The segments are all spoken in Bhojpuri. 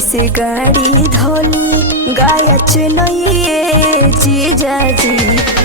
से गाड़ी धोली गाया चलइए जीजाजी,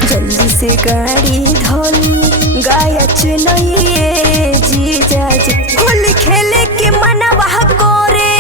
जल्दी से गाड़ी धोली गाया चलइए जीजाजी। होली खेले के मनवा करे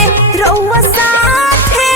रउआ साथे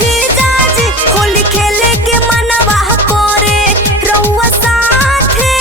जीजाजी, होली खेले के मनवा करे रउआ साथे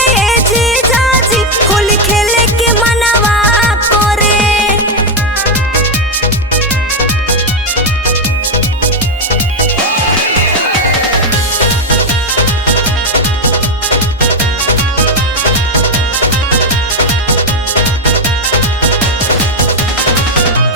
जीजाजी, होली खेले के मनवा करे।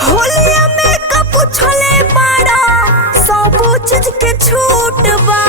होलिया में कपू छोले पाड़ा सब चीज के छूट बा,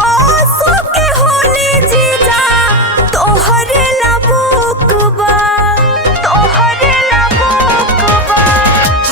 ओसो के होली जीजा तोहरे ला बुक बा, तोहरे ला बुक बा।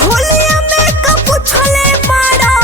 होलिया में कपू छोले पाड़ा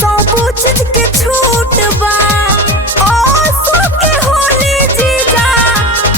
सब चीज के छूट बा, ओसो के होली जीजा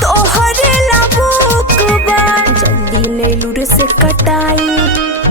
तोहरे ला बुक बा। जल्दी नेलूर से कटाई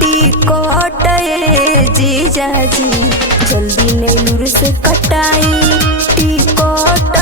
टिकट जीजाजी, जल्दी नेलूर से कटाई टिकट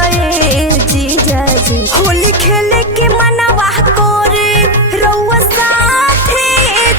जीजाजी। होली खेले के मनवा करे रउआ साथे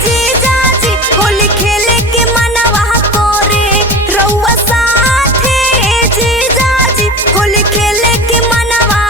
जीजाजी, होली खेले के मनवा करे रउआ साथे जीजाजी, होली खेले के मनवा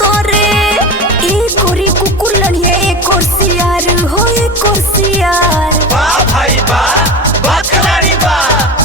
करे। एक ओरी कुकुर लड़िए एक और सियार हो, एक और सियार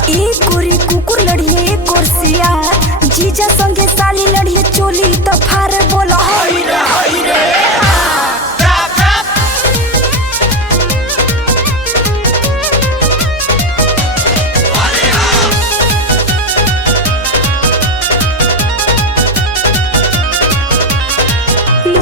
एक ओरी कुकुर लड़िए एक और सियार, जीजा संगे साली लड़िए चोली तो फार बोला हाय रे हाय रे।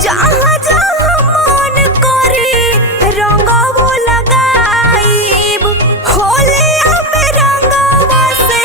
जहाँ जहाँ मन करे रंगवो लगाइब, होलिया में रंगवा से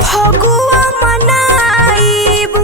फगुआ मनाइब,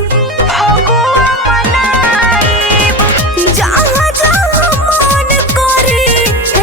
फगुआ मनाइब। जहाँ जहाँ मन करे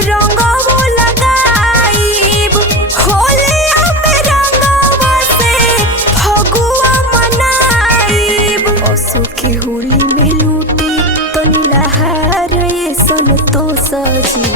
रंगवो लगाइब, होलिया में रंगवा से फगुआ मनाइब। असु की होली में लूटी तनी लहार ये संतोष जी,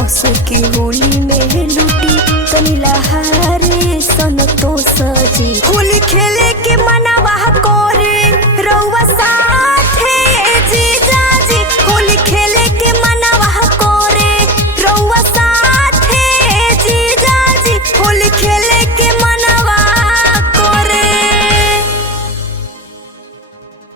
असु की होली में लूटी तनी लहार ये संतोष जी। होली खेले के मनवा